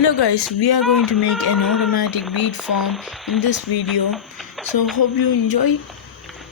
Hello guys, we are going to make an automatic wheat farm in this video. So hope you enjoy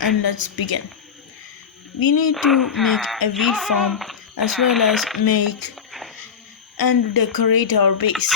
and let's begin. We need to make a wheat farm as well as make and decorate our base.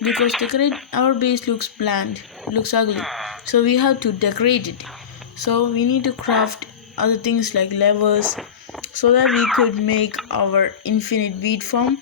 Because decorate our base looks bland, looks ugly. So we have to decorate it. So we need to craft other things like levers so that we could make our infinite wheat farm.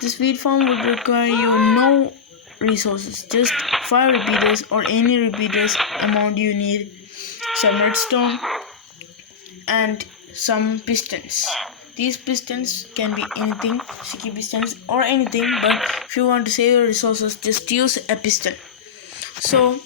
This wheat farm would require you no resources, just 5 repeaters or any repeaters amount you need, some redstone and some pistons. These pistons can be anything, sticky pistons or anything, but if you want to save your resources, just use a piston. So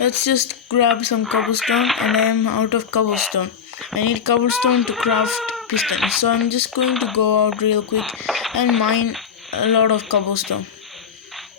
let's just grab some cobblestone, and I am out of cobblestone. I need cobblestone to craft pistons, so I'm just going to go out real quick and mine a lot of cobblestone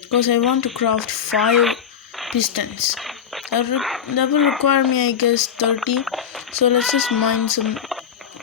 because I want to craft 5 pistons. That will require me, I guess, 30. So let's just mine some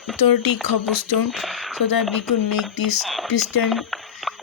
30 cobblestone so that we could make this piston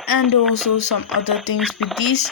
and also some other things with these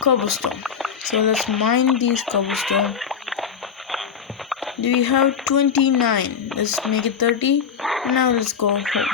cobblestone. So let's mine these cobblestone. Do we have 29? Let's make it 30. And now let's go home.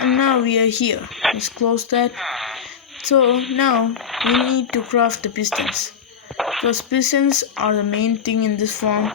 And now we are here. Let's close that. So now we need to craft the pistons, because pistons are the main thing in this farm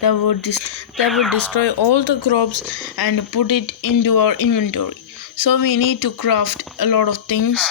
that will destroy all the crops and put it into our inventory. So we need to craft a lot of things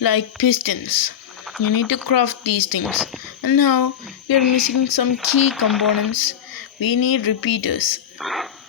like pistons. You need to craft these things. And now we are missing some key components. We need repeaters,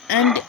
and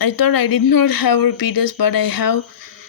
I thought I did not have repeaters, but I have,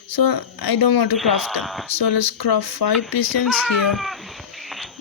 so I don't want to craft them. So let's craft 5 pistons here.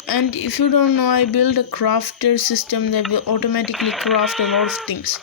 And if you don't know, I built a crafter system that will automatically craft a lot of things.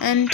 And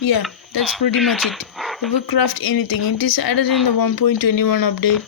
yeah, that's pretty much it. It will craft anything. It is added in the 1.21 update.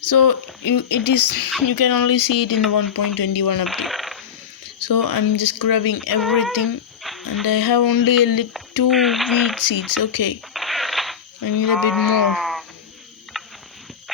So you can only see it in the 1.21 update. So I'm just grabbing everything, and I have only 2 wheat seeds. Okay, I need a bit more.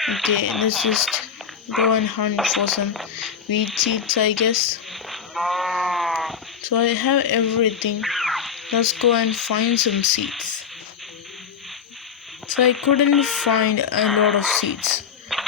Okay, let's just go and hunt for some wheat seeds, I guess. So I have everything. Let's go and find some seeds. So I couldn't find a lot of seeds.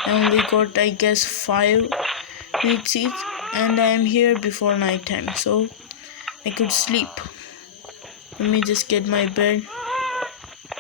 I only got, I guess, 5 wheat seeds, and I am here before night time, so I could sleep. Let me just get my bed.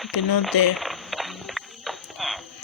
Okay, not there.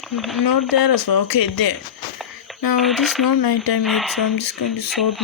Not there as well. Okay, there. Now it is not night time yet, so I'm just going to sort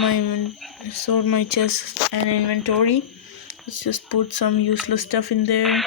my chest and inventory. Let's just put some useless stuff in there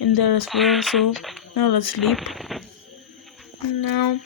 as well. So now let's sleep. Now,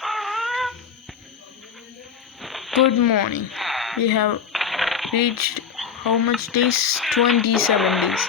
good morning. We have reached how much days? 27 days.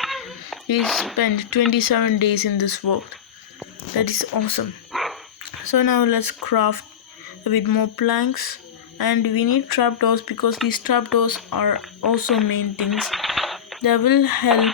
We spent 27 days in this world. That is awesome. So now let's craft a bit more planks, and we need trapdoors because these trapdoors are also main things that will help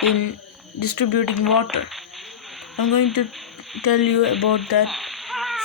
in distributing water. I'm going to tell you about that.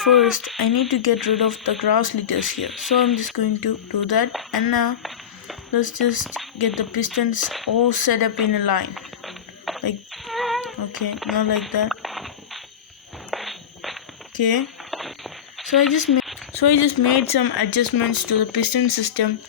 First, I need to get rid of the grass litters here, so I'm just going to do that. And now let's just get the pistons all set up in a line, like, okay, not like that. Okay, so I just made some adjustments to the piston system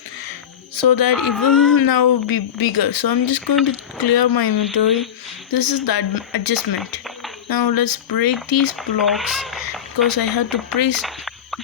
so that it will now be bigger. So I'm just going to clear my inventory. This is the adjustment. Now let's break these blocks because I had to place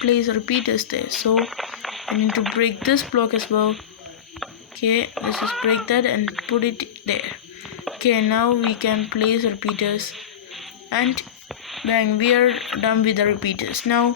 repeaters there. So I need to break this block as well. Okay, let's just break that and put it there. Okay, now we can place repeaters, and bang, we are done with the repeaters. Now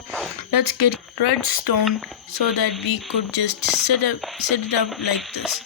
let's get redstone so that we could just set it up like this.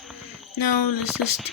Now let's just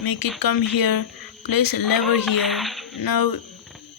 make it come here, place a lever here. Now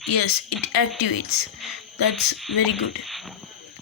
yes, it activates. That's very good.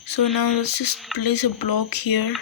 So now let's just place a block here.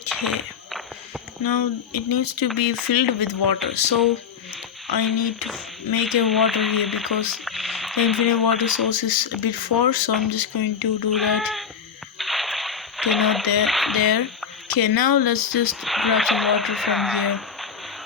Okay, now it needs to be filled with water, so I need to make a water here because the infinite water source is a bit far, so I'm just going to do that. Okay, not there. Okay, now let's just grab some water from here,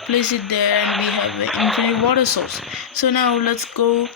place it there, and we have an infinite water source. So now let's go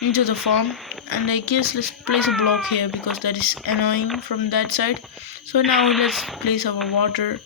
into the farm, and I guess let's place a block here because that is annoying from that side. So now let's place our water.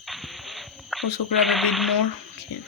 Also grab a bit more. Okay,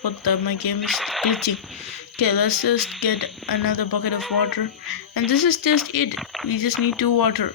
what the, my game is glitching. Okay, let's just get another bucket of water, and this is just it. We just need to water,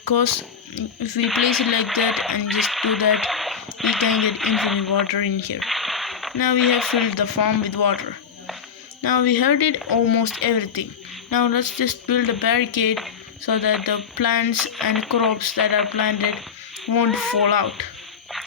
because if we place it like that and just do that, we can get infinite water in here. Now we have filled the farm with water. Now we have did almost everything. Now let's just build a barricade so that the plants and crops that are planted won't fall out,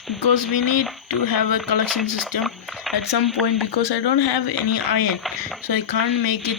because we need to have a collection system at some point, because I don't have any iron, so I can't make it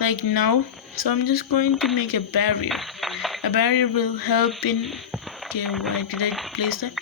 like now. So I'm just going to make a barrier. A barrier will help in, okay, why did I place that?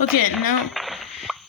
Okay, now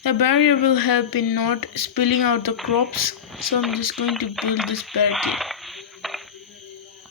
a barrier will help in not spilling out the crops, so I'm just going to build this barricade.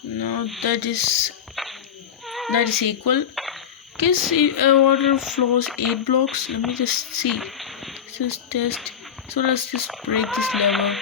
Now that is equal. Guess water flows 8 blocks. Let me just see. Let's just test. So let's just break this lever.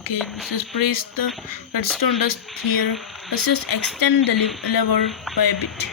Okay, let's just place the redstone dust here. Let's just extend the lever by a bit.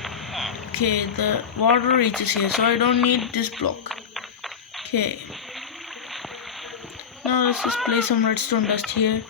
Okay, the water reaches here, so I don't need this block. Okay, now let's just place some redstone dust here.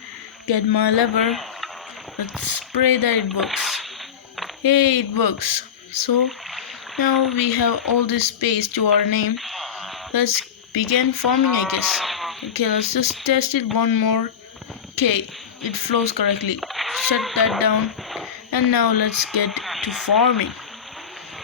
Get my lever. Let's spray that it works. Hey, it works. So now we have all this space to our name. Let's begin farming, I guess. Okay, let's just test it one more. Okay, it flows correctly. Shut that down. And now let's get to farming.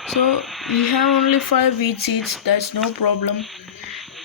So we have only 5 wheat seeds. That's no problem.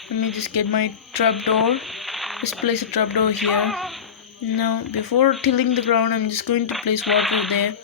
Let me just get my trapdoor. Let's place a trapdoor here. Now before tilling the ground, I'm just going to place water there.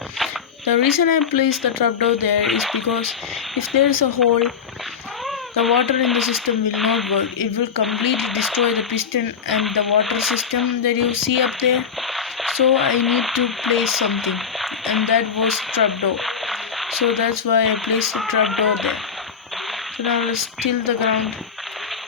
The reason I placed the trapdoor there is because if there is a hole, the water in the system will not work. It will completely destroy the piston and the water system that you see up there. So I need to place something, and that was trapdoor. So that's why I placed the trapdoor there. So now let's till the ground.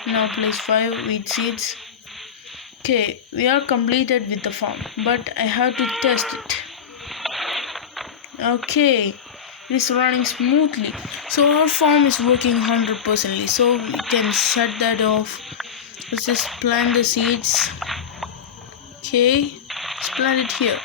Now place 5 wheat seeds. Okay, we are completed with the farm, but I have to test it. Okay, it is running smoothly. So our farm is working 100%, so we can shut that off. Let's just plant the seeds. Okay, let's plant it here.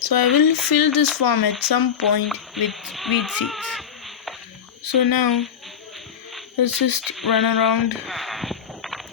So I will fill this farm at some point with wheat seeds. So now let's just run around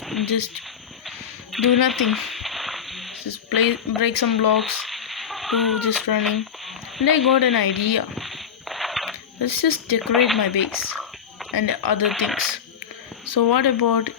and just do nothing. Just break some blocks, do just running. And I got an idea. Let's just decorate my base and other things. So what about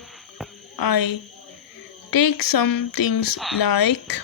I take some things like,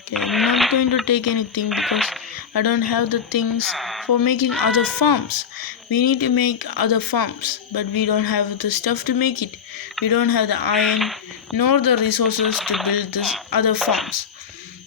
okay, I'm not going to take anything because I don't have the things for making other farms. We need to make other farms, but we don't have the stuff to make it. We don't have the iron nor the resources to build this other farms.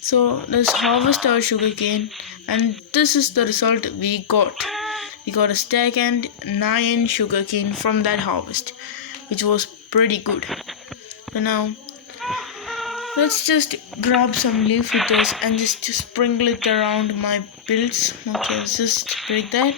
So let's harvest our sugarcane, and this is the result we got. We got a stack and 9 sugarcane from that harvest, which was pretty good. So now let's just grab some leaf litters and just sprinkle it around my builds. Okay, let's just break that.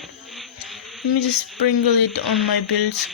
Let me just sprinkle it on my builds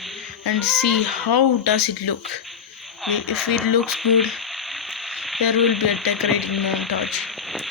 and see how does it look. If it looks good, there will be a decorating montage,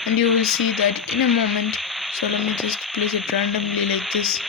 and you will see that in a moment. So let me just place it randomly like this,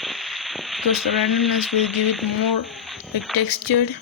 because the randomness will give it more like textured.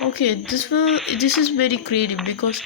Okay, this is very creative, because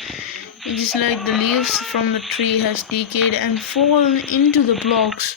it is like the leaves from the tree has decayed and fallen into the blocks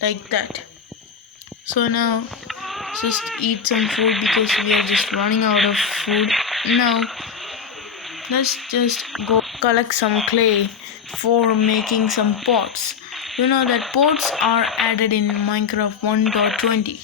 like that. So now just eat some food because we are just running out of food. Now let's just go collect some clay for making some pots. You know that pots are added in Minecraft 1.20.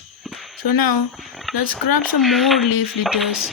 So now let's grab some more leaf litters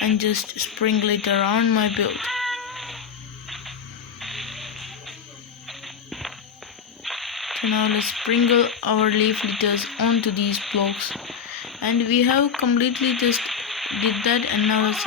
and just sprinkle it around my build. So now let's sprinkle our leaf litters onto these blocks, and we have completely just did that, and now let's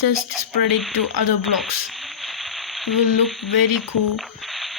just spread it to other blocks. It will look very cool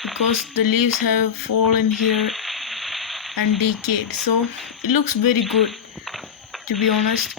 because the leaves have fallen here and decayed, so it looks very good. To be honest,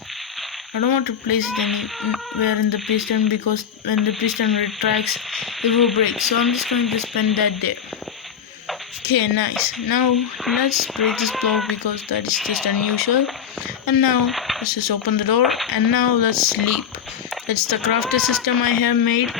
I don't want to place it anywhere in the piston because when the piston retracts it will break, so I'm just going to spend that there. Okay, nice. Now let's break this block because that is just unusual. And now let's just open the door, and now let's sleep. That's the crafter system I have made.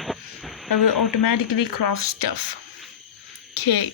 I will automatically craft stuff. Okay,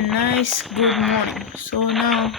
nice. Good morning. So now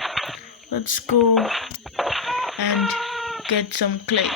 let's go and get some clay.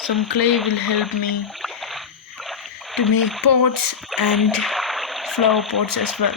Some clay will help me to make pots and flower pots as well.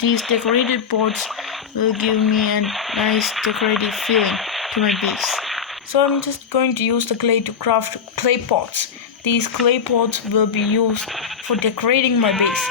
These decorated pots will give me a nice decorative feeling to my base. So I'm just going to use the clay to craft clay pots. These clay pots will be used for decorating my base.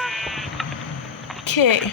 Okay,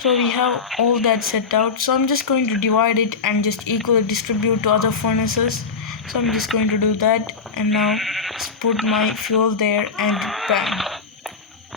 so we have all that set out. So I'm just going to divide it and just equally distribute to other furnaces. So I'm just going to do that, and now just put my fuel there and bam.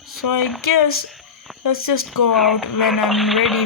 So I guess let's just go out when I'm ready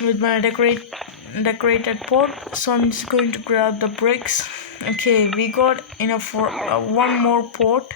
with my decorated pot. So I'm just going to grab the bricks. Okay, we got enough for one more pot.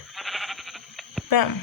Bam.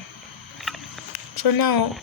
So now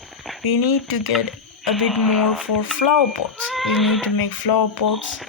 we need to get a bit more for flower pots. We need to make flower pots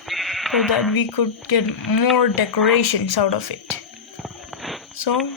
so that we could get more decorations out of it. So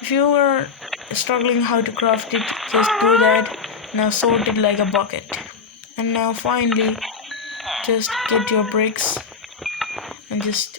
if you were struggling how to craft it, just do that. Now sort it like a bucket. And now finally just get your bricks and just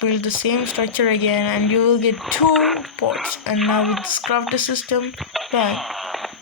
build the same structure again, and you will get 2 pots. And now with this crafter system, bang,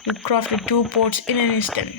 you crafted 2 pots in an instant.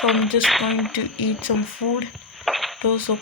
So I'm just going to eat some food. Also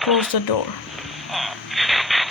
close the door.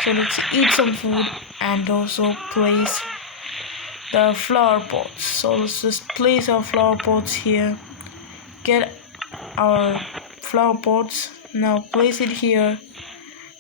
So let's eat some food and also place the flower pots. So let's just place our flower pots here. Get our flower pots. Now place it here.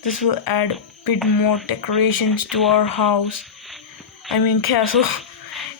This will add a bit more decorations to our house. I mean castle.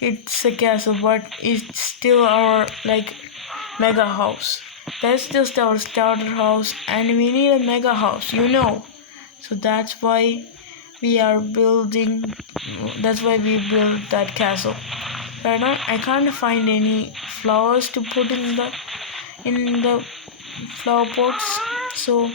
It's a castle, but it's still our mega house. That's just our starter house, and we need a mega house, you know. So that's why we build that castle. But I can't find any flowers to put in the flower pots, so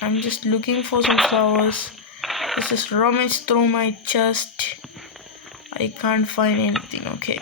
I'm just looking for some flowers. Let's just rummage through my chest. I can't find anything. Okay,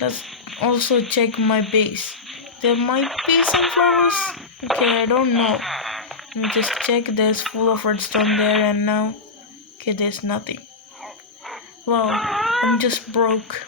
let's also check my base. There might be some flowers. Okay, I don't know. Let me just check. There's full of redstone there, and now okay, there's nothing. Wow, I'm just broke.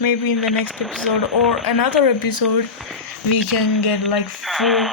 Maybe in the next episode or another episode we can get full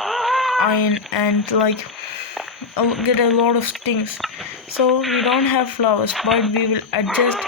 iron and get a lot of things. So we don't have flowers, but we will adjust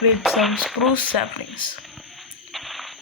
with some spruce saplings.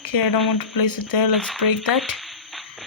Okay, I don't want to place it there. Let's break that.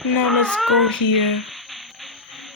Now let's go here,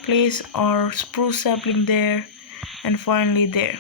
place our spruce sapling there, and finally there.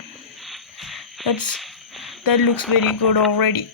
That looks very good already,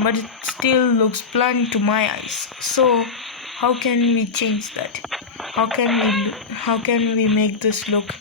but it still looks bland to my eyes. So how can we change that? How can we make this look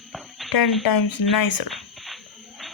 10 times nicer?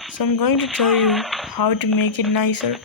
So I'm going to tell you how to make it nicer.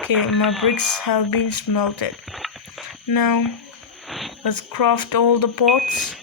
Okay, my bricks have been smelted. Now let's craft all the pots.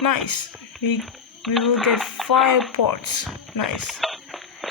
Nice. We will get 5 pots. Nice.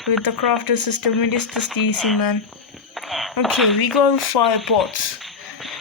With the crafter system it is just easy, man. Okay, we got 5 pots.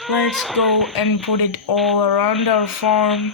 Let's go and put it all around our farm,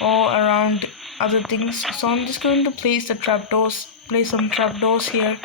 all around other things. So I'm just going to place some trapdoors here,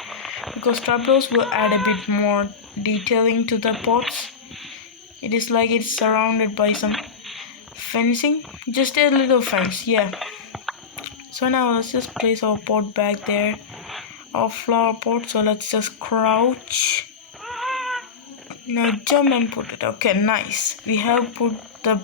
because trapdoors will add a bit more detailing to the pots. It is like it's surrounded by some fencing, just a little fence, yeah. So now let's just place our pot back there. our flower pot. So let's just crouch. Now jump and put it. Okay, nice. We have put the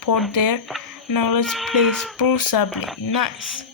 pot there. Now let's place spruce sapling. Nice.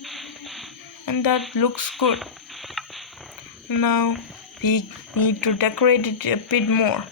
And that looks good. Now we need to decorate it a bit more.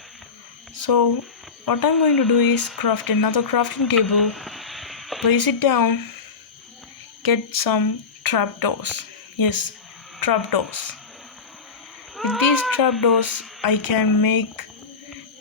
So what I'm going to do is craft another crafting table, place it down, get some trapdoors. Yes, trapdoors. With these trapdoors I can make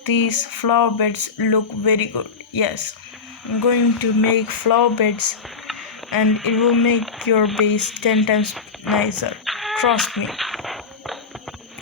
these flower beds look very good. Yes, I'm going to make flower beds and it will make your base 10 times nicer. Trust me.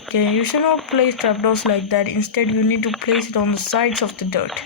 Okay, you should not place trapdoors like that. Instead, you need to place it on the sides of the dirt.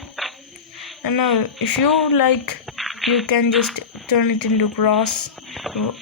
And now, if you like, you can just turn it into grass,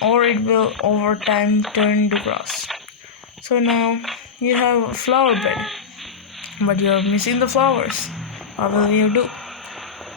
or it will over time turn into grass. So now you have a flower bed, but you're missing the flowers. What will you do?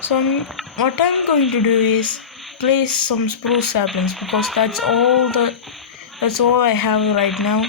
So what I'm going to do is place some spruce saplings because that's all I have right now.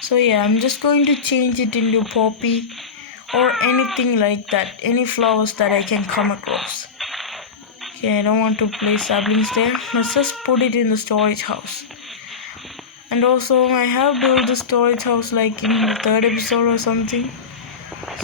So yeah, I'm just going to change it into poppy or anything like that, any flowers that I can come across. Okay, I don't want to place saplings there. Let's just put it in the storage house. And also I have built the storage house like in the 3rd episode or something.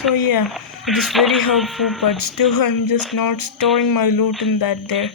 So yeah, it is very helpful, but still I'm just not storing my loot in that there.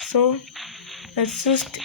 So let's just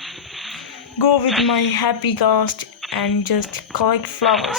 go with my happy ghast and just collect flowers.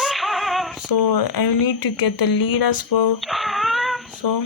So I need to get the lead as well. So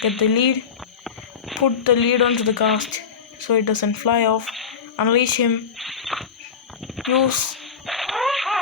get the lead, put the lead onto the ghast so it doesn't fly off, unleash him, use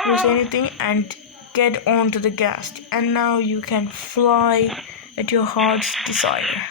anything and get onto the ghast, and now you can fly at your heart's desire.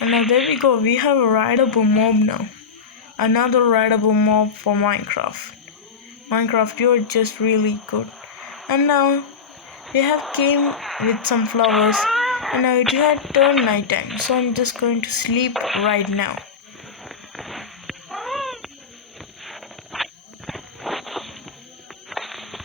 And now there we go, we have a rideable mob now. Another rideable mob for Minecraft. Minecraft, you're just really good. And now we have came with some flowers, and now it had turned nighttime, so I'm just going to sleep right now.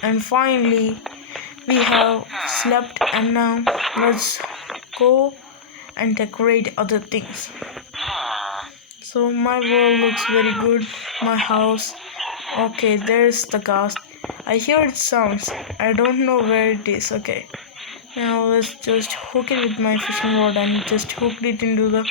And finally we have slept, and now let's go and decorate other things. So my world looks very good, my house. Okay, there's the ghast. I hear it sounds. I don't know where it is. Okay, now let's just hook it with my fishing rod and just hook it into the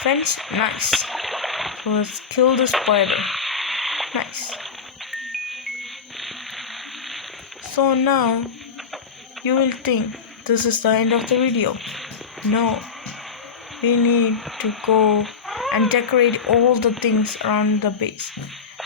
fence. Nice. So let's kill the spider. Nice. So now you will think this is the end of the video. No, we need to go and decorate all the things around the base.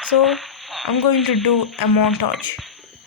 So I'm going to do a montage.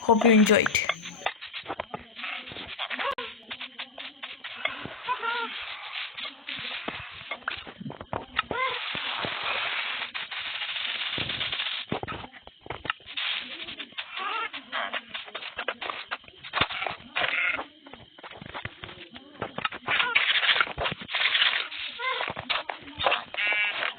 Hope you enjoy it.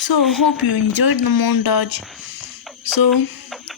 So hope you enjoyed the montage. So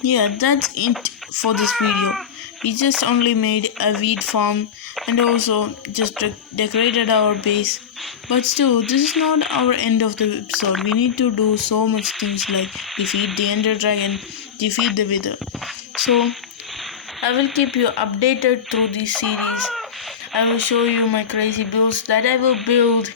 yeah, that's it for this video. We just only made a wheat farm and also just decorated our base. But still, this is not our end of the episode. We need to do so much things like defeat the ender dragon, defeat the wither. So I will keep you updated through this series. I will show you my crazy builds that I will build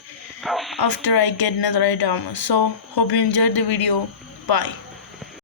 after I get netherite armor. So hope you enjoyed the video. Bye.